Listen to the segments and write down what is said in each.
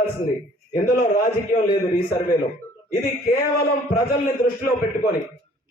గమనించాల్సింది, ఇందులో రాజకీయం లేదు. ఈ సర్వేలో ఇది కేవలం ప్రజల్ని దృష్టిలో పెట్టుకొని,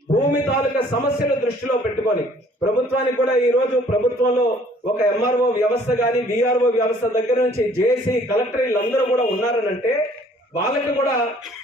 భూమి తాలూకా సమస్యలు దృష్టిలో పెట్టుకొని, ప్రభుత్వానికి కూడా ఈ రోజు ప్రభుత్వంలో ఒక ఎంఆర్ఓ వ్యవస్థ కానీ విఆర్ఓ వ్యవస్థ దగ్గర నుంచి జేసీ కలెక్టర్ వీళ్ళందరూ కూడా ఉన్నారనంటే వాళ్ళకి కూడా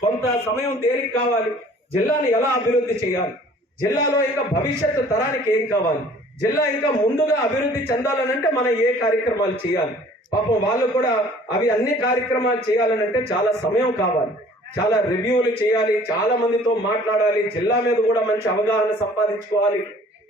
కొంత సమయం దేనికి కావాలి, జిల్లాని ఎలా అభివృద్ధి చేయాలి, జిల్లాలో ఇంకా భవిష్యత్తు తరానికి ఏం కావాలి, జిల్లా ఇంకా ముందుగా అభివృద్ధి చెందాలనంటే మనం ఏ కార్యక్రమాలు చేయాలి. పాపం వాళ్ళు కూడా అవి అన్ని కార్యక్రమాలు చేయాలనంటే చాలా సమయం కావాలి, చాలా రివ్యూలు చేయాలి, చాలా మందితో మాట్లాడాలి, జిల్లా మీద కూడా మంచి అవగాహన సంపాదించుకోవాలి.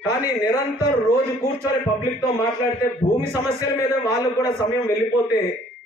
కానీ నిరంతరం రోజు కూర్చొని పబ్లిక్ తో మాట్లాడితే భూమి సమస్యల మీద వాళ్ళకు కూడా సమయం వెళ్ళిపోతే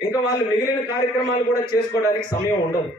ఇంకా వాళ్ళు మిగిలిన కార్యక్రమాలు కూడా చేసుకోవడానికి సమయం ఉండదు.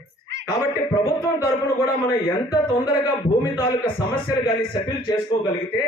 కాబట్టి ప్రభుత్వం తరఫున కూడా మనం ఎంత తొందరగా భూమి తాలూకా సమస్యలు కానీ సెటిల్ చేసుకోగలిగితే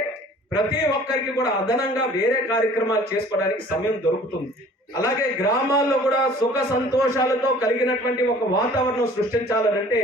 ప్రతి ఒక్కరికి కూడా అదనంగా వేరే కార్యక్రమాలు చేసుకోవడానికి సమయం దొరుకుతుంది. అలాగే గ్రామాల్లో కూడా సుఖ సంతోషాలతో కలిగినటువంటి ఒక వాతావరణం సృష్టించాలనంటే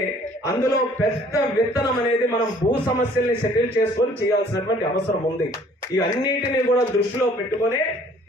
అందులో పెద్ద విత్తనం అనేది మనం భూ సమస్యల్ని సెటిల్ చేసుకొని చేయాల్సినటువంటి అవసరం ఉంది. ఈ అన్నిటినీ కూడా దృష్టిలో పెట్టుకునే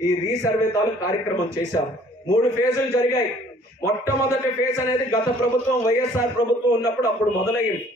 ఈ రీసర్వే తాలూకు కార్యక్రమం చేశాం. 3 ఫేజులు జరిగాయి. మొట్టమొదటి ఫేజ్ అనేది గత ప్రభుత్వం వైఎస్ఆర్ ప్రభుత్వం ఉన్నప్పుడు అప్పుడు మొదలయ్యింది.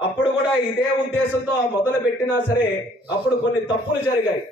అప్పుడు కూడా ఇదే ఉద్దేశంతో మొదలు పెట్టినా సరే అప్పుడు కొన్ని తప్పులు జరిగాయి.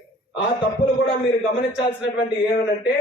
ఆ తప్పులు కూడా మీరు గమనించాల్సినటువంటి ఏమనంటే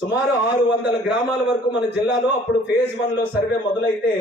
సుమారు 600 గ్రామాల వరకు మన జిల్లాలో అప్పుడు ఫేజ్ 1లో సర్వే మొదలైతే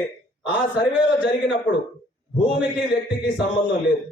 ఆ సర్వేలో జరిగినప్పుడు భూమికి వ్యక్తికి సంబంధం లేదు,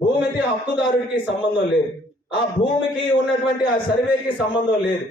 భూమికి హక్కుదారుడికి సంబంధం లేదు, ఆ భూమికి ఉన్నటువంటి ఆ సర్వేకి సంబంధం లేదు.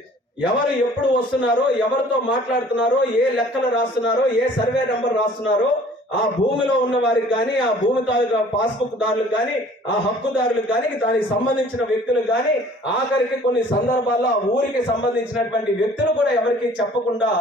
ఎవరు ఎప్పుడు వస్తున్నారో, ఎవరితో మాట్లాడుతున్నారో, ఏ లెక్కలు రాస్తున్నారో, ఏ సర్వే నెంబర్ రాస్తున్నారో ఆ భూమిలో ఉన్న వారికి కానీ, ఆ భూమి తాలూకా పాస్బుక్ దారులకు కానీ, ఆ హక్కుదారులకు కానీ, దానికి సంబంధించిన వ్యక్తులకు కానీ, ఆఖరికి కొన్ని సందర్భాల్లో ఆ ఊరికి సంబంధించినటువంటి వ్యక్తులు కూడా ఎవరికి చెప్పకుండా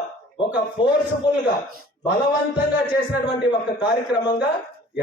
ఒక ఫోర్స్ఫుల్ గా బలవంతంగా చేసినటువంటి ఒక కార్యక్రమంగా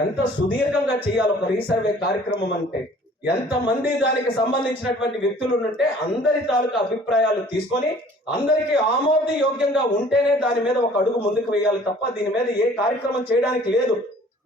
ఎంత సుదీర్ఘంగా చేయాలి ఒక రీసర్వే కార్యక్రమం అంటే. ఎంతమంది దానికి సంబంధించినటువంటి వ్యక్తులు ఉంటే అందరి తాలూకా అభిప్రాయాలు తీసుకొని అందరికీ ఆమోదయోగ్యంగా ఉంటేనే దాని మీద ఒక అడుగు ముందుకు వేయాలి తప్ప దీని మీద ఏ కార్యక్రమం చేయడానికి లేదు.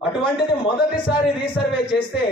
అటువంటిది మొదటిసారి రీసర్వే చేస్తే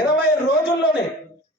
20 రోజుల్లోనే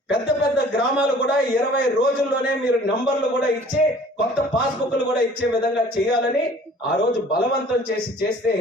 పెద్ద పెద్ద గ్రామాలు కూడా 20 రోజుల్లోనే మీరు నంబర్లు కూడా ఇచ్చి కొత్త పాస్బుక్లు కూడా ఇచ్చే విధంగా చేయాలని ఆ రోజు బలవంతం చేస్తే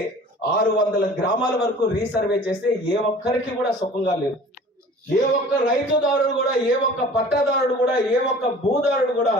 600 గ్రామాల వరకు రీసర్వే చేస్తే ఏ ఒక్కరికి కూడా సుఖంగా లేదు. ఏ ఒక్క రైతుదారుడు కూడా, ఏ ఒక్క పట్టాదారుడు కూడా, ఏ ఒక్క భూదారుడు కూడా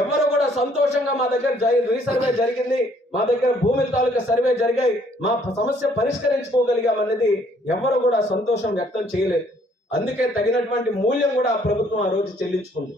ఎవరు కూడా సంతోషంగా మా దగ్గర రీసర్వే జరిగింది, మా దగ్గర భూముల తాలూకా సర్వే జరిగాయి, మా సమస్య పరిష్కరించుకోగలిగామనేది ఎవరు కూడా సంతోషం వ్యక్తం చేయలేదు. అందుకే తగినటువంటి మూల్యం కూడా ప్రభుత్వం ఆ రోజు చెల్లించుకుంది.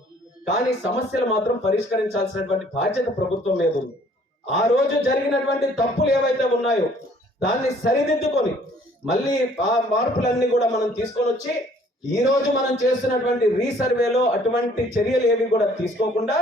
కానీ సమస్యలు మాత్రం పరిష్కరించాల్సినటువంటి బాధ్యత ప్రభుత్వం మీద ఉంది. ఆ రోజు జరిగినటువంటి తప్పులు ఏవైతే ఉన్నాయో దాన్ని సరిదిద్దుకొని మళ్ళీ ఆ మార్పులన్నీ కూడా మనం తీసుకొని వచ్చి ఈ రోజు మనం చేస్తున్నటువంటి రీసర్వేలో అటువంటి చర్యలు ఏవి కూడా తీసుకోకుండా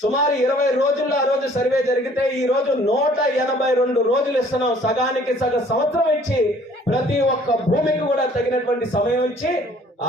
సుమారు 20 రోజుల్లో ఆ రోజు సర్వే జరిగితే ఈ రోజు 182 రోజులు ఇస్తున్నాం. సగానికి సగం సంవత్సరం ఇచ్చి ప్రతి ఒక్క భూమికి కూడా తగినటువంటి సమయం ఇచ్చి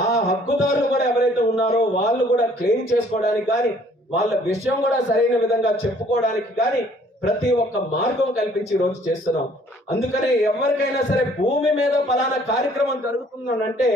ఆ హక్కుదారులు కూడా ఎవరైతే ఉన్నారో వాళ్ళు కూడా క్లెయిమ్ చేసుకోవడానికి కానీ, వాళ్ళ విషయం కూడా సరైన విధంగా చెప్పుకోవడానికి కానీ ప్రతి ఒక్క మార్గం కల్పించి ఈ రోజు చేస్తున్నాం. అందుకనే ఎవరికైనా సరే భూమి మీద ఫలానా కార్యక్రమం జరుగుతుందంటే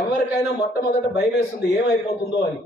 ఎవరికైనా మొట్టమొదట భయం వేస్తుంది ఏమైపోతుందో అని.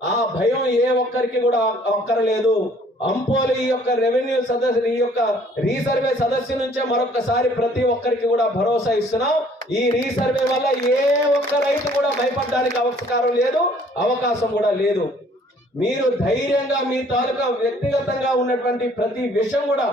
ఆ భయం ఏ ఒక్కరికి కూడా అక్కర్లేదు. అంపోలి ఈ యొక్క రెవెన్యూ సదస్సు, ఈ యొక్క రీసర్వే సదస్సు నుంచే మరొకసారి ప్రతి ఒక్కరికి కూడా భరోసా ఇస్తున్నాం. ఈ రీసర్వే వల్ల ఏ ఒక్క రైతు కూడా భయపడడానికి అవకాశం లేదు, అవకాశం కూడా లేదు. మీరు ధైర్యంగా మీ తాలూకా వ్యక్తిగతంగా ఉన్నటువంటి ప్రతి విషయం కూడా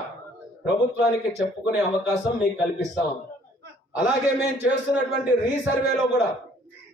ప్రభుత్వానికి చెప్పుకునే అవకాశం మీకు కల్పిస్తాం. అలాగే మేము చేస్తున్నటువంటి రీసర్వేలో కూడా,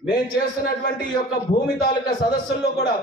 మేము చేస్తున్నటువంటి ఈ యొక్క భూమి తాలూకా సదస్సుల్లో కూడా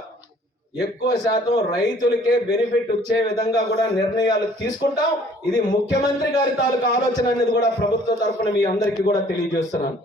ఎక్కువ శాతం రైతులకే బెనిఫిట్ వచ్చే విధంగా కూడా నిర్ణయాలు తీసుకుంటాం. ఇది ముఖ్యమంత్రి గారి తాలూకా ఆలోచన అనేది కూడా ప్రభుత్వ తరఫున మీ అందరికీ కూడా తెలియజేస్తున్నాను.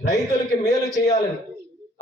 రైతులకి మేలు చేయాలని,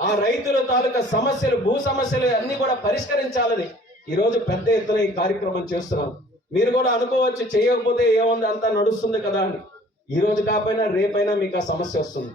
ఆ రైతుల తాలూకా సమస్యలు, భూ సమస్యలు అన్ని కూడా పరిష్కరించాలని ఈ రోజు పెద్ద ఎత్తున ఈ కార్యక్రమం చేస్తున్నాం. మీరు కూడా అనుకోవచ్చు చేయకపోతే ఏముంది అంతా నడుస్తుంది కదా అని. ఈ రోజు కాకపోయినా రేపైనా మీకు ఆ సమస్య వస్తుంది,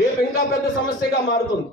రేపు ఇంకా పెద్ద సమస్యగా మారుతుంది.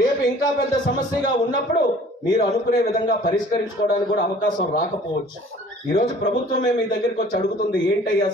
రేపు ఇంకా పెద్ద సమస్యగా ఉన్నప్పుడు మీరు అనుకునే విధంగా పరిష్కరించుకోవడానికి కూడా అవకాశం రాకపోవచ్చు. ఈ రోజు ప్రభుత్వమే మీ దగ్గరికి వచ్చి అడుగుతుంది ఏంటయ్యా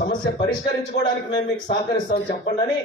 సమస్య పరిష్కరించుకోవడానికి మేము మీకు సహకరిస్తాం చెప్పండి అని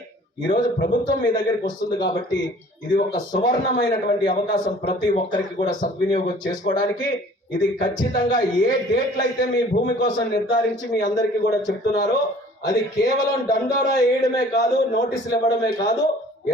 ఈరోజు ప్రభుత్వం మీ దగ్గరికి వస్తుంది కాబట్టి ఇది ఒక సువర్ణమైనటువంటి అవకాశం, ప్రతి ఒక్కరికి కూడా సద్వినియోగం చేసుకోవడానికి. ఇది ఖచ్చితంగా ఏ డేట్లు అయితే మీ భూమి కోసం నిర్ధారించి మీ అందరికీ కూడా చెప్తున్నారో అది కేవలం దండోరా వేయడమే కాదు, నోటీసులు ఇవ్వడమే కాదు,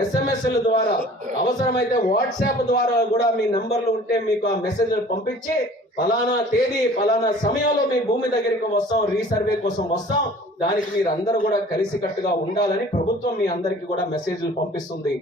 SMS-ల ద్వారా, అవసరమైతే వాట్సాప్ ద్వారా కూడా మీ నంబర్లు ఉంటే మీకు ఆ మెసేజ్లు పంపించి ఫలానా తేదీ ఫలానా సమయంలో మీ భూమి దగ్గరికి వస్తాం, రీసర్వే కోసం వస్తాం, దానికి మీరు అందరూ కూడా కలిసికట్టుగా ఉండాలని ప్రభుత్వం మీ అందరికీ కూడా మెసేజ్లు పంపిస్తుంది.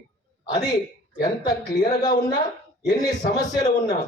అది ఎంత క్లియర్ గా ఉన్నా, ఎన్ని సమస్యలు ఉన్నా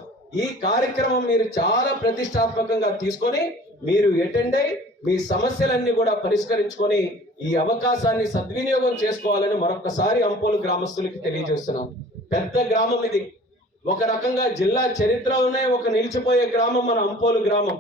ఈ కార్యక్రమం మీరు చాలా ప్రతిష్టాత్మకంగా తీసుకొని మీరు అటెండ్ అయ్యి మీ సమస్యలన్నీ కూడా పరిష్కరించుకొని ఈ అవకాశాన్ని సద్వినియోగం చేసుకోవాలని మరొకసారి అంపోలు గ్రామస్తులకి తెలియజేస్తున్నాం. పెద్ద గ్రామం ఇది, ఒక రకంగా జిల్లా చరిత్రలోనే ఒక నిలిచిపోయే గ్రామం మన అంపోలు గ్రామం.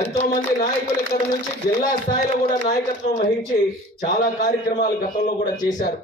ఎంతో మంది నాయకులు ఇక్కడ నుంచి జిల్లా స్థాయిలో కూడా నాయకత్వం వహించి చాలా కార్యక్రమాలు గతంలో కూడా చేశారు.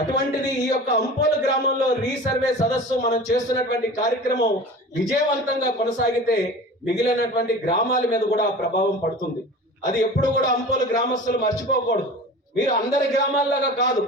అటువంటిది ఈ యొక్క అంపోలు గ్రామంలో రీసర్వే సదస్సు మనం చేస్తున్నటువంటి కార్యక్రమం విజయవంతంగా కొనసాగితే మిగిలినటువంటి గ్రామాల మీద కూడా ప్రభావం పడుతుంది. అది ఎప్పుడు కూడా అంపోలు గ్రామస్తులు మర్చిపోకూడదు. మీరు అందరి గ్రామాల్లాగా కాదు,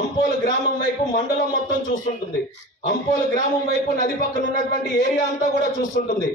అంపోలు గ్రామం వైపు మండలం మొత్తం చూస్తుంటుంది, అంపోలు గ్రామం వైపు నది పక్కన ఉన్నటువంటి ఏరియా అంతా కూడా చూస్తుంటుంది.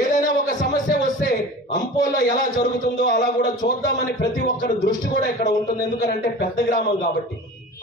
ఏదైనా ఒక సమస్య వస్తే అంపోల్లో ఎలా జరుగుతుందో అలా కూడా చూద్దామని ప్రతి ఒక్కరి దృష్టి కూడా ఇక్కడ ఉంటుంది. ఎందుకంటే పెద్ద గ్రామం కాబట్టి.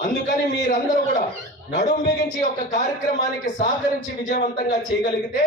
అందుకని మీరందరూ కూడా నడుం బిగించి యొక్క కార్యక్రమానికి సహకరించి విజయవంతంగా చేయగలిగితే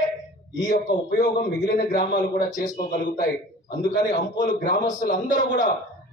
ఈ యొక్క ఉపయోగం మిగిలిన గ్రామాలు కూడా చేసుకోగలుగుతాయి. అందుకని అంపోలు గ్రామస్తులు అందరూ కూడా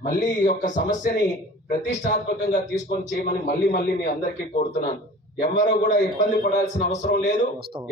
మళ్ళీ ఈ యొక్క సమస్యని ప్రతిష్టాత్మకంగా తీసుకొని చేయమని మళ్ళీ మీ అందరికీ కోరుతున్నాను. ఎవరు కూడా ఇబ్బంది పడాల్సిన అవసరం లేదు,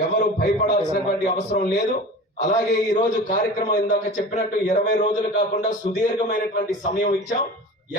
ఎవరు భయపడాల్సినటువంటి అవసరం లేదు. అలాగే ఈ రోజు కార్యక్రమం ఇందాక చెప్పినట్టు 20 రోజులు కాకుండా సుదీర్ఘమైనటువంటి సమయం ఇచ్చాం.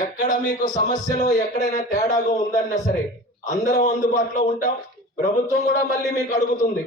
ఎక్కడ మీకు సమస్యలో ఎక్కడైనా తేడాగా ఉందన్నా సరే అందరం అందుబాటులో ఉంటాం. ప్రభుత్వం కూడా మళ్ళీ మీకు అడుగుతుంది.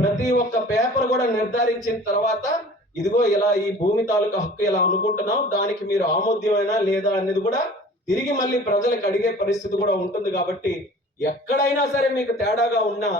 ప్రతి ఒక్క పేపర్ కూడా నిర్ధారించిన తర్వాత ఇదిగో ఇలా ఈ భూమి తాలూకా హక్కు ఇలా అనుకుంటున్నాం, దానికి మీరు ఆమోద్యమైనా లేదా అనేది కూడా తిరిగి మళ్ళీ ప్రజలకు అడిగే పరిస్థితి కూడా ఉంటుంది. కాబట్టి ఎక్కడైనా సరే మీకు తేడాగా ఉన్నా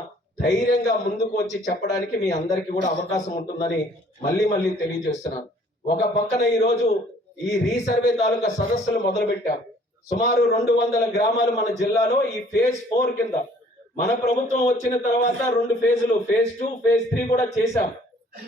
ధైర్యంగా ముందుకు వచ్చి చెప్పడానికి మీ అందరికీ కూడా అవకాశం ఉంటుందని మళ్ళీ తెలియజేస్తున్నాను. ఒక పక్కన ఈ రోజు ఈ రీసర్వే తాలూకా సదస్సులు మొదలు పెట్టాం. సుమారు 200 గ్రామాలు మన జిల్లాలో ఈ ఫేజ్ 4 కింద మన ప్రభుత్వం వచ్చిన తర్వాత 2 ఫేజులు, ఫేజ్ 2, ఫేజ్ 3 కూడా చేశాం.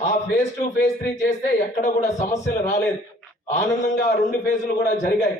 ఆ ఫేజ్ 2, ఫేజ్ 3 చేస్తే ఎక్కడ కూడా సమస్యలు రాలేదు. ఆనందంగా 2 ఫేజులు కూడా జరిగాయి.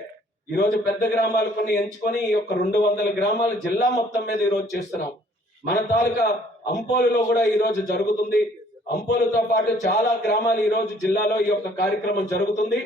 ఈ రోజు పెద్ద గ్రామాలు కొన్ని ఎంచుకొని ఈ యొక్క 200 గ్రామాలు జిల్లా మొత్తం మీద ఈ రోజు చేస్తున్నాం. మన తాలూకా అంపోలులో కూడా ఈ రోజు జరుగుతుంది. అంపోలుతో పాటు చాలా గ్రామాలు ఈ రోజు జిల్లాలో ఈ యొక్క కార్యక్రమం జరుగుతుంది.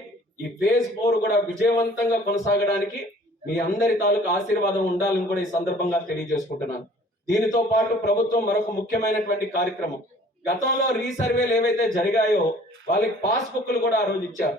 ఈ ఫేజ్ 4 కూడా విజయవంతంగా కొనసాగడానికి మీ అందరి తాలూకా ఆశీర్వాదం ఉండాలని కూడా ఈ సందర్భంగా తెలియజేసుకుంటున్నాను. దీనితో పాటు ప్రభుత్వం మరొక ముఖ్యమైనటువంటి కార్యక్రమం, గతంలో రీసర్వేలు ఏవైతే జరిగాయో వాళ్ళకి పాస్బుక్లు కూడా ఆ రోజు ఇచ్చారు.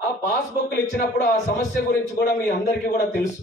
ఆ పాస్బుక్లు ఇచ్చినప్పుడు ఆ సమస్య గురించి కూడా మీ అందరికీ కూడా తెలుసు.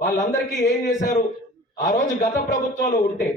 వాళ్ళందరికీ ఏం చేశారు, ఆ రోజు గత ప్రభుత్వంలో ఉంటే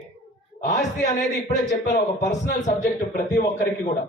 ఆస్తి అనేది ఇప్పుడే చెప్పాను ఒక పర్సనల్ సబ్జెక్ట్. ప్రతి ఒక్కరికి కూడా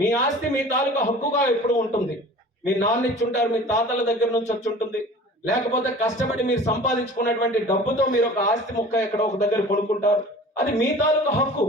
మీ ఆస్తి మీ తాలూకా హక్కుగా ఎప్పుడు ఉంటుంది. మీ నాన్న ఇచ్చుంటారు, మీ తాతల దగ్గర నుంచి వచ్చి ఉంటుంది, లేకపోతే కష్టపడి మీరు సంపాదించుకున్నటువంటి డబ్బుతో మీరు ఒక ఆస్తి ముక్క ఎక్కడ ఒక దగ్గర కొనుక్కుంటారు. అది మీ తాలూకా హక్కు,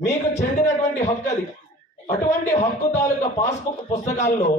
మీకు చెందినటువంటి హక్కు అది. అటువంటి హక్కు తాలూకా పాస్బుక్ పుస్తకాల్లో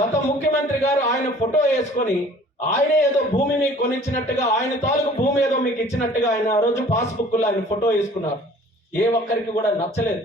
గత ముఖ్యమంత్రి గారు ఆయన ఫోటో వేసుకొని ఆయనే ఏదో భూమి మీకు కొనిచ్చినట్టుగా, ఆయన తాలూకు భూమి ఏదో మీకు ఇచ్చినట్టుగా ఆయన ఆ రోజు పాస్బుక్ లో ఆయన ఫోటో వేసుకున్నారు. ఏ ఒక్కరికి కూడా నచ్చలేదు.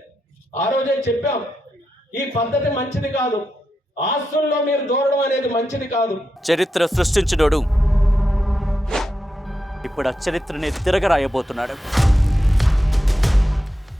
ఆ రోజే చెప్పాం, ఈ పద్ధతి మంచిది కాదు, ఆస్తుల్లో మీరు దూరడం అనేది మంచిది కాదు. చరిత్ర సృష్టించినోడు ఇప్పుడు ఆ చరిత్రని తిరగరాయబోతున్నాడు.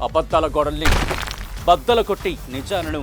అబద్ధాల గోడల్ని బద్దలు కొట్టి నిజాలను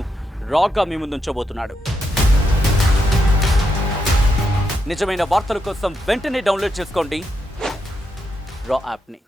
రాగా మీ ముందుంచబోతున్నాడు. నిజమైన వార్తల కోసం వెంటనే డౌన్లోడ్ చేసుకోండి రా యాప్ని.